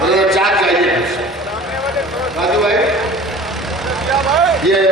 جاگ جائیے راجو بھائی. یہ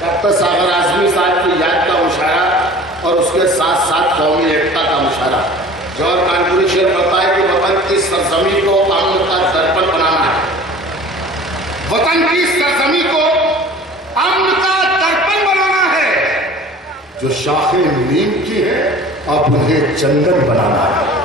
ڈاکٹر ساغر اعظمی صاحب کی یاد کا مشاعرہ اور اس کے ساتھ ساتھ قومی ایکتا کا مشاعرہ. جوہر کانپوری شعر پڑھتا ہے کہ وطن کی سرزمین کو امن کا درپن بنانا ہے. وطن کی سرزمین کو امن کا درپن بنانا ہے. جو شاخیں نیم کی ہیں اب انہیں چندن بنانا ہے.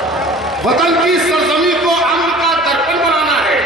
وطن کی سرزمین کو امن کا درپن بنانا ہے.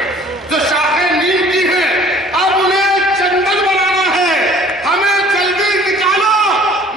جو شاخیں نیم کی ہیں اب انہیں چندن بنانا ہے. ہمیں جلدی نکالو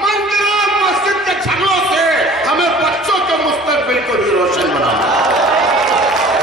مندروں مسجد کے جھگڑوں سے. ہمیں بچوں کے مستقبل کو بھی روشن بنانا ہے.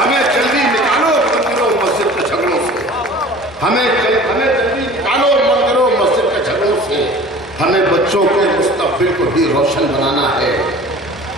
ہمیں جلدی نکالو مندروں مسجد کے جھگڑوں سے. ہمیں جلدی نکالو مندروں مسجد کے جھگڑوں سے. ہمیں بچوں کے مستقبل کو بھی روشن بنانا ہے.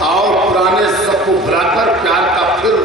آؤ پرانے سب کو بھلا کر پیار کا پھر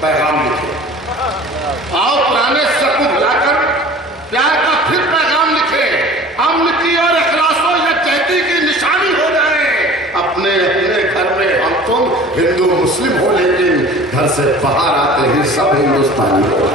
پیغام لکھیں. آؤ پرانے سب کو بھلا کر پیار کا پھر پیغام لکھیں. امن کی اور اخلاص و یکجہتی کی نشانی ہو جائیں. اپنے اپنے گھر میں ہم تم ہندو مسلم ہو لیکن گھر سے باہر آتے ہی سب ہندوستانی ہو.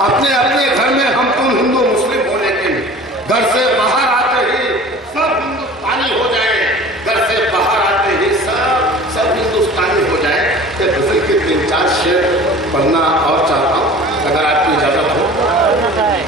اپنے اپنے گھر میں ہم تم ہندو مسلم ہو لیکن گھر سے باہر آتے ہی سب ہندوستانی ہو جائیں. گھر سے باہر آتے ہی سب ہندوستانی ہو جائیں. کہ غزل کے 3-4 شعر پڑھنا اور چاہتا ہوں اگر آپ کی اجازت ہو.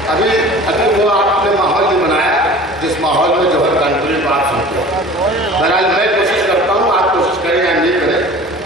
ابھی وہ آپ نے ماحول نہیں بنایا جس ماحول میں جوہر کانپوری کو آپ سنتے ہیں. بہرحال میں کوشش کرتا ہوں, آپ کوشش کریں یا نہیں کریں,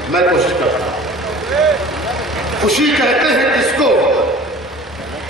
میں کوشش کرتا ہوں. خوشی کہتے ہیں کس کو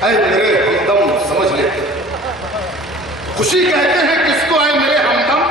اے میرے ہمدم سمجھ لیتے. خوشی کہتے ہیں کس کو اے میرے ہمدم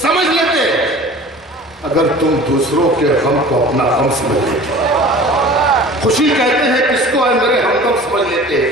سمجھ لیتے. اگر تم دوسروں کے غم کو اپنا غم سمجھ لیتے. خوشی کہتے ہیں کس کو اے میرے ہمدم سمجھ لیتے.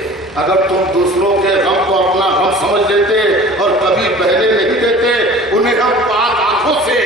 اگر تم دوسروں کے غم کو اپنا غم سمجھ لیتے اور کبھی بہنے نہیں دیتے انہیں ہم پاک آنکھوں سے.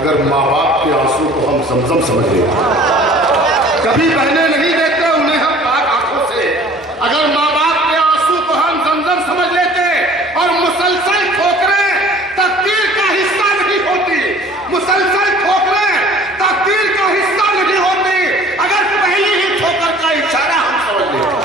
اگر ماں باپ کے آنسو کو ہم زمزم سمجھ لیتے. کبھی بہنے نہیں دیتے انہیں ہم پاک آنکھوں سے. اگر ماں باپ کے آنسو کو ہم زمزم سمجھ لیتے. اور مسلسل ٹھوکریں تقدیر کا حصہ نہیں ہوتی. مسلسل ٹھوکریں تقدیر کا حصہ نہیں ہوتی. اگر پہلی ہی ٹھوکر کا اشارہ ہم سمجھ لیتے.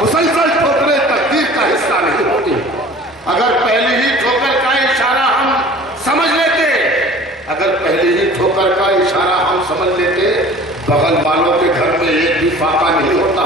مسلسل ٹھوکریں تقدیر کا حصہ نہیں ہوتی. اگر پہلی ہی ٹھوکر کا اشارہ ہم سمجھ لیتے. اگر پہلی ہی ٹھوکر کا اشارہ ہم سمجھ لیتے. بغل والوں کے گھر میں ایک بھی فاقہ نہیں ہوتا.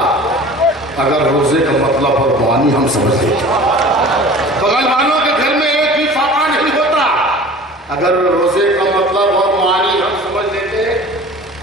اگر روزے کا مطلب اور معانی ہم سمجھ لیتے. بغل والوں کے گھر میں ایک بھی فاقہ نہیں ہوتا. اگر روزے کا مطلب اور معانی ہم سمجھ لیتے.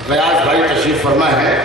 ریاض بھائی تشریف فرما ہے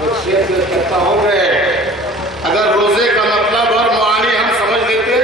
اور شعر پیش کرتا ہوں کہ اگر روزے کا مطلب اور معانی ہم سمجھ لیتے.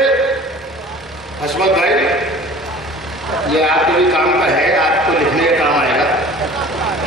حشمت بھائی یہ آپ کے بھی کام کا ہے, آپ کو لکھنے کا کام آئے گا.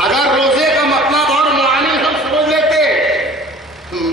اگر روزے کا مطلب اور معانی ہم سمجھ لیتے.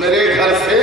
میرے گھر سے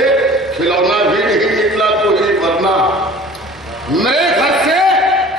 کھلونا بھی نہیں نکلا کوئی ورنہ. میرے گھر سے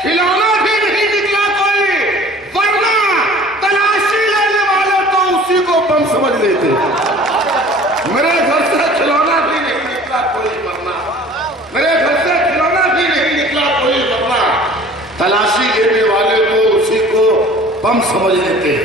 کھلونا بھی نہیں نکلا کوئی ورنہ تلاشی لینے والے تو اسی کو بم سمجھ لیتے. میرے گھر سے کھلونا بھی نہیں نکلا کوئی ورنہ. میرے گھر سے کھلونا بھی نہیں نکلا کوئی ورنہ تلاشی لینے والے تو اسی کو بم سمجھ لیتے.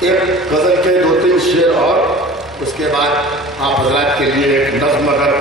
ایک غزل کے 2-3 شعر اور اس کے بعد آپ حضرات کے لیے ایک نظم اگر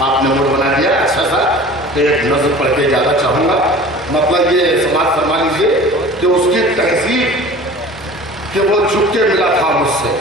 آپ نے موڈ بنا دیا اچھا سا تو ایک نظم پڑھ کے زیادہ چاہوں گا. مطلب یہ سماعت فرما لیجیے کہ اس کی تہذیب کہ وہ جھک کے ملا تھا مجھ سے.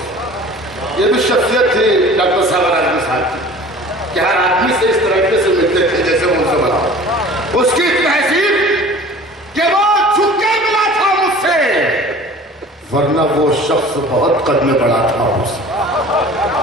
یہ بھی شخصیت تھی ڈاکٹر ساغر اعظمی صاحب کی کہ ہر آدمی سے اس طریقے سے ملتے تھے جیسے ان سے ملا. اس کی تہذیب کہ وہ جھک کے ملا تھا مجھ سے ورنہ وہ شخص بہت قد میں بڑا تھا مجھ سے.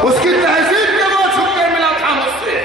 اس کی تہذیب کہ وہ جھک کے ملا تھا مجھ سے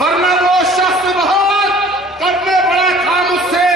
ورنہ وہ شخص بہت قد میں بڑا تھا مجھ سے.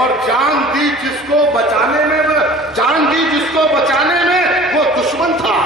اور جان دی جس کو بچانے میں وہ دشمن تھا.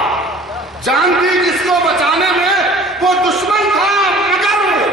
جان دی جس کو بچانے میں وہ دشمن تھا مگر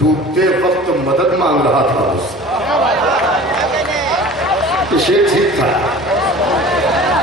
ڈوبتے وقت مدد مانگ رہا تھا اس سے. شعر ٹھیک تھا,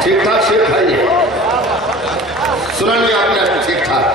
ٹھیک ٹھاک شعر تھا. یہ سنا نہیں آپ نے ٹھیک ٹھاک.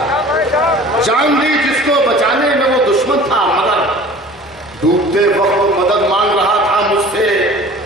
جان دی جس کو بچانے میں وہ دشمن تھا مگر ڈوبتے وقت مدد مانگ رہا تھا مجھ سے.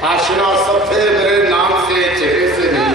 آشنا سب تھے میرے نام سے چہرے سے نہیں.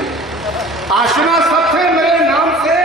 آشنا سب تھے میرے نام سے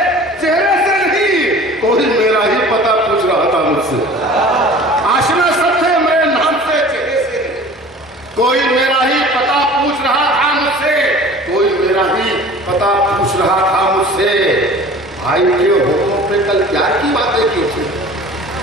भाई के होठों पे कल प्यार की बातें क्यों थी?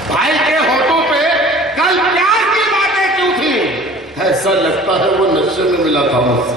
भाई के होठों पे कल प्यार की बातें क्यों थी? ऐसा लगता है वो नशे में मिला था मुझसे,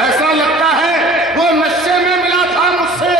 ऐसा लगता है वो नशे में मिला था मुझसे।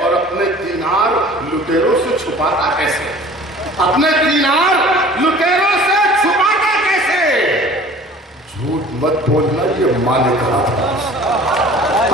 और अपने दीनार लुटेरों से छुपाता कैसे? अपने दीनार लुटेरों से छुपाता कैसे? झूठ मत बोलना, ये माँ ने कहा था।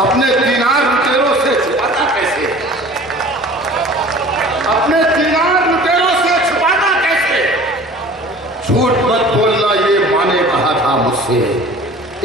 अपने दीनार लुटेरों से छुपाता कैसे? अपने दीनार लुटेरों से छुपाता कैसे? झूठ मत बोलना, ये माँ ने कहा था मुझसे।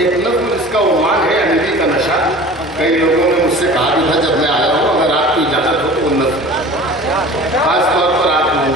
एक नज़्म इसका उन्वान है अमीरी का नशा। कई लोगों ने मुझसे कहा भी था जब मैं आया हूँ, अगर आपकी इजाजत हो तो वो नज़्म खास तौर पर आप लोग।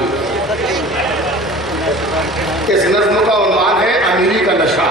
इस नज़्म का उन्वान है अमीरी का नशा।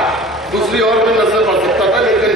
दूसरी और भी नज़्म पढ़ सकता था, लेकिन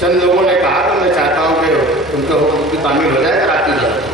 चंद लोगों ने कहा तो मैं चाहता हूँ कि उनके हुक्म की तामील हो जाए अगर आपकी इजाजत हो।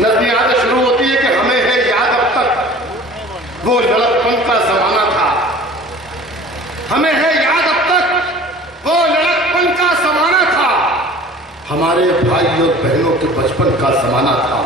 नज़्म यहाँ से शुरू होती है कि हमें है याद अब तक वो लड़कपन का जमाना था। हमें है याद अब तक वो लड़कपन का जमाना था। हमारे भाई और बहनों के बचपन का जमाना था।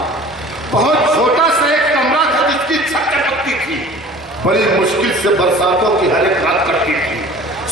बहुत छोटा सा एक कमरा था जिसकी छत टपकती थी। बड़ी मुश्किल से बरसातों की हर एक रात कटती थी।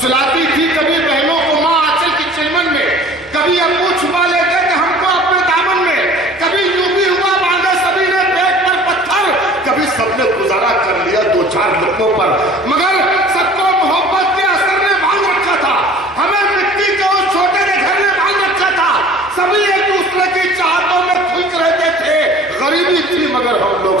सुलाती थी कभी बहनों को माँ आंचल की चिलमन में, कभी अब्बू छुपा लेते थे हमको अपने दामन में, कभी यूं भी हुआ बांधा सभी ने पेट पर पत्थर, कभी सबने गुजारा कर लिया दो चार लुकमों पर, मगर सबको मोहब्बत के असर ने बांध रखा था। हमें मिट्टी के उस छोटे से घर ने बांध रखा था। सभी एक दूसरे की चाहतों में खुश रहते थे। गरीबी थी मगर हम लोग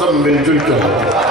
सब मिलजुल के रहते थे।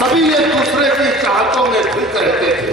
सभी एक दूसरे की चाहतों में खुश रहते थे।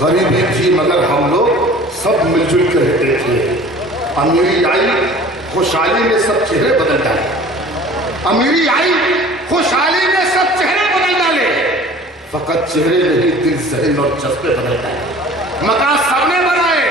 गरीबी थी मगर हम लोग सब मिलजुल के रहते थे। अमीरी आई खुशहाली ने सब चेहरे बदल डाले। अमीरी आई खुशहाली ने सब चेहरे बदल डाले। फकत चेहरे नहीं, दिल जहन और जज्बे बदल डाले। मकान सबने बनाए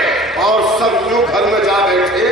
और सब यूं घर में जा बैठे।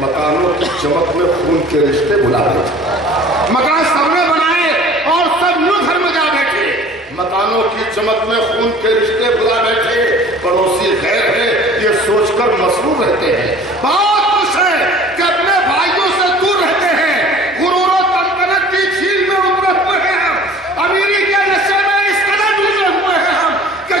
मकानों की चमक में खून के रिश्ते बुला बैठे। मकान सबने बनाए और सब यूं घर में जा बैठे। मकानों की चमक में खून के रिश्ते बुला बैठे। पड़ोसी गैर है ये सोचकर मसरूर रहते हैं। बहुत खुश है कि अपने भाइयों से दूर रहते हैं। गुरूर और तमतनत की झील में उतरे हुए हैं हम। अमीरी के नशे में इस कदर डूबे हुए हैं हम कि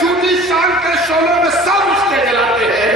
झूठी शान के शोलों में सब रिश्ते जलाते हैं।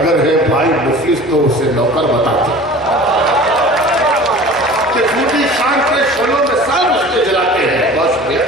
अगर है भाई मुफलिस तो उसे नौकर बताते कि झूठी शान के शोलों में सब रिश्ते जलाते हैं। बहुत शुक्रिया।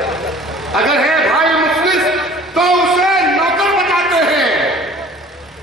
अगर है भाई मुफलिस तो उसे नौकर बताते हैं।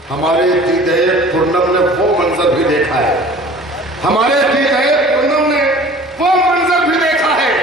हमारे दीदे पूर्णम ने वो मंजर भी देखा है। हमारे दीदे पूर्णम ने वो मंजर भी देखा है।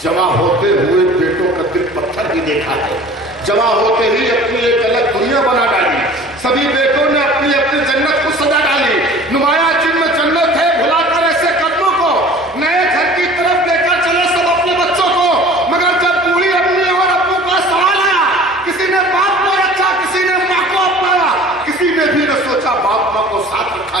जमा होते हुए बेटों का दिल पत्थर भी देखा है। जमा होते ही अपनी एक अलग दुनिया बना डाली। सभी बेटों ने अपनी अपनी जन्नत को सजा डाली। नुमाया जिनमें जन्नत है भुलाकर ऐसे कदमों को, नए घर की तरफ लेकर चले सब अपने बच्चों को। मगर जब बूढ़ी अम्मी और अब्बू का सवाल आया, किसी ने बाप को रखा, किसी ने माँ को अपनाया, किसी ने भी न सोचा बाप माँ को साथ रखा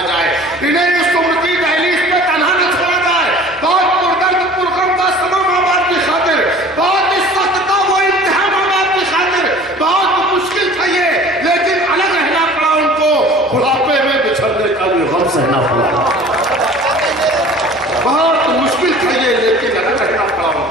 जाए। इन्हें इस उम्र की दहलीज पे तन्हा न छोड़ा जाए। बहुत पुरदर्द पुरगम का समय माँ बाप की खातिर, बहुत ही सख्त था वो इम्तिहान माँ बाप की खातिर। बहुत मुश्किल था ये, लेकिन अलग रहना पड़ा उनको। बुढ़ापे में बिछड़ने का भी गम सहना पड़ा। बहुत मुश्किल था ये, लेकिन अलग रहना पड़ा उनको।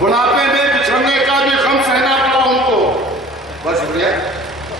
बुढ़ापे में बिछड़ने का भी गम सहना पड़ा उनको। बस शुक्रिया।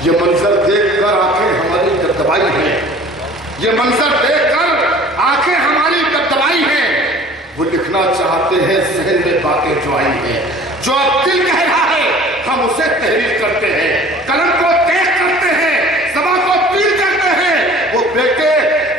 ये मंजर देखकर आंखें हमारी दबदबाई हैं। ये मंजर देखकर आंखें हमारी दबदबाई हैं। वो लिखना चाहते हैं जहन में बातें जो आई हैं, जो अब दिल कह रहा है हम उसे तहरीर करते हैं। कलम को तेज करते हैं, ज़बान को तीर करते हैं। वो बेटे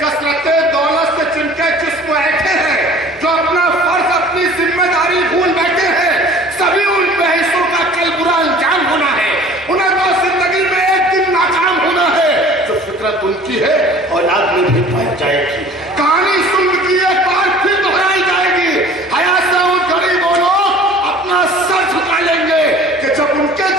कसरते दौलत से जिनके जिस्म ऐठे हैं, जो अपना फर्ज अपनी जिम्मेदारी भूल बैठे हैं, सभी उन बहसों का कल बुरा अंजाम होना है। उन्हें तो जिंदगी में एक दिन नाकाम होना है। जो फितरत उनकी है औलाद में भी पाई जाएगी। कहानी सुन की एक बार फिर दोहराई जाएगी। हया से उन गरीबों लोग अपना सर झुका लेंगे कि जब उनके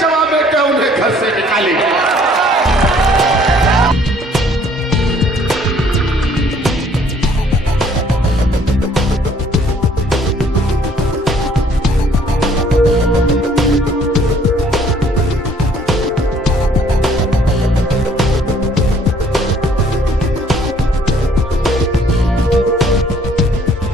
जवाब बेटे उन्हें घर से निकालेंगे।